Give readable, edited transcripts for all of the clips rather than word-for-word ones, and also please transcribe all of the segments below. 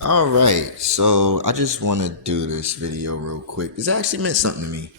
All right, so I just want to do this video real quick. This actually meant something to me.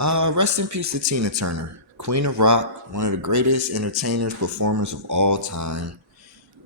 Rest in peace to Tina Turner, Queen of Rock, one of the greatest entertainers, performers of all time,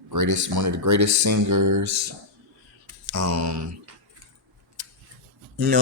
one of the greatest singers. Um,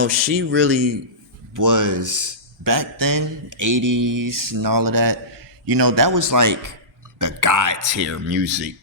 she really was back then, 80s and all of that. That was like the God tier music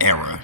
era.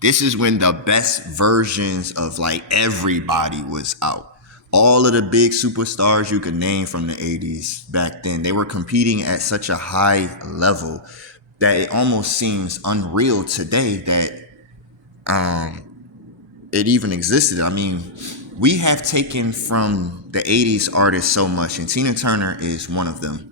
This is when the best versions of like everybody was out. All of the big superstars you could name from the 80s back then, they were competing at such a high level that it almost seems unreal today that it even existed. I mean, we have taken from the 80s artists so much, and Tina Turner is one of them.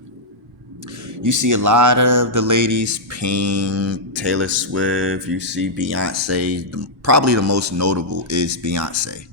You see a lot of the ladies, Pink, Taylor Swift, you see Beyonce. Probably the most notable is Beyonce.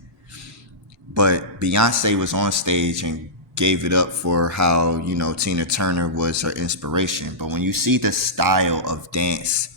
But Beyonce was on stage and gave it up for how, Tina Turner was her inspiration. But when you see the style of dance,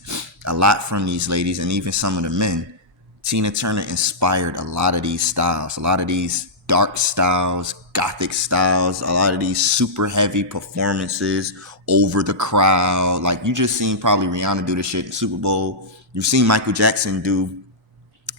a lot from these ladies and even some of the men, Tina Turner inspired a lot of these styles, a lot of these dark styles, gothic styles, a lot of these super heavy performances over the crowd. Like you just seen probably Rihanna do this shit in Super Bowl. You've seen Michael Jackson do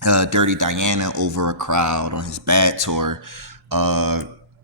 Dirty Diana over a crowd on his Bad tour.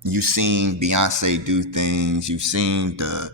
You've seen Beyonce do things. You've seen the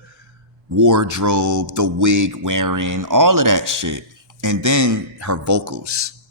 wardrobe, the wig wearing, all of that shit. And then her vocals,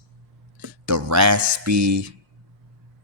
the raspy,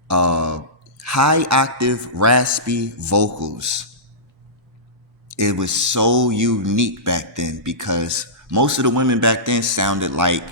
high octave, raspy vocals. It was so unique back then because most of the women back then sounded like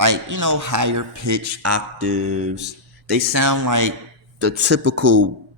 higher pitch octaves. They sound like the typical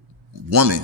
woman.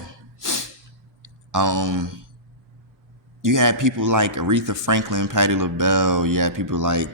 You had people like Aretha Franklin, Patti LaBelle. You had people like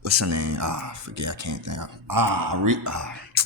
what's her name? I forget. I can't think.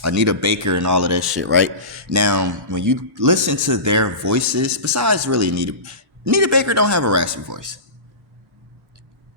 Anita Baker and all of that shit. Right now, when you listen to their voices, besides really Anita Baker don't have a raspy voice.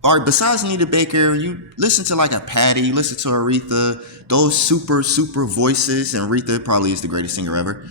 Or besides Anita Baker, you listen to like a Patty, you listen to Aretha, those super voices, and Aretha probably is the greatest singer ever.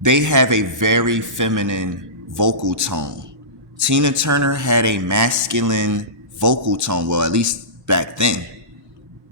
They have a very feminine vocal tone. Tina Turner had a masculine vocal tone. Well, at least back then,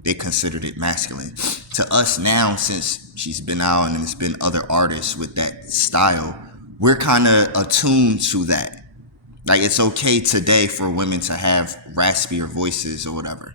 they considered it masculine. To us now, since she's been out and there's been other artists with that style, we're kind of attuned to that. Like it's okay today for women to have raspier voices or whatever.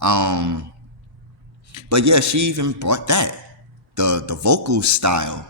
But yeah, she even brought that. The vocal style.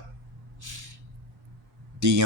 The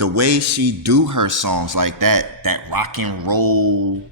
way she do her songs like that rock and roll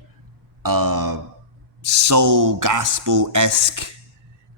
soul gospel-esque,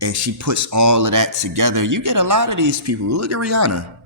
and she puts all of that together. You get a lot of these people. Look at Rihanna.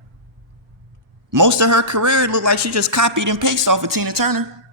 Most of her career looked like she just copied and pasted off of Tina Turner.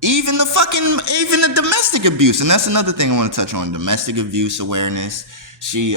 Even the domestic abuse. And that's another thing I want to touch on. Domestic abuse awareness. She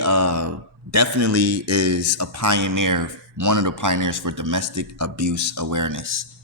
definitely is a pioneer, one of the pioneers for domestic abuse awareness.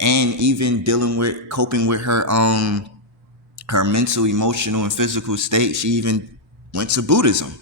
And even coping with her mental, emotional, and physical state. She even went to Buddhism.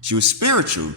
She was spiritual.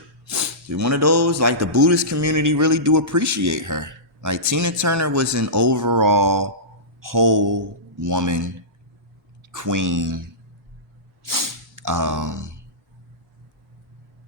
One of those, like the Buddhist community really do appreciate her. Like Tina Turner was an overall whole woman, queen,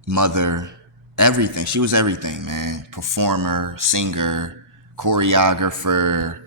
mother, everything. She was everything, man. Performer, singer, choreographer,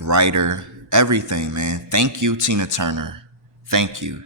writer, everything, man. Thank you, Tina Turner. Thank you.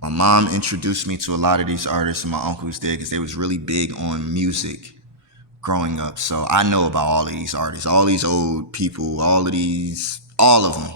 My mom introduced me to a lot of these artists, and my uncles did, because they was really big on music growing up. So I know about all of these artists, all these old people, all of them.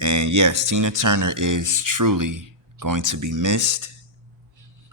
And yes, Tina Turner is truly going to be missed.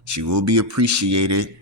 She will be appreciated,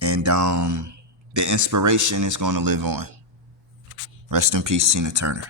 and the inspiration is going to live on. Rest in peace, Tina Turner.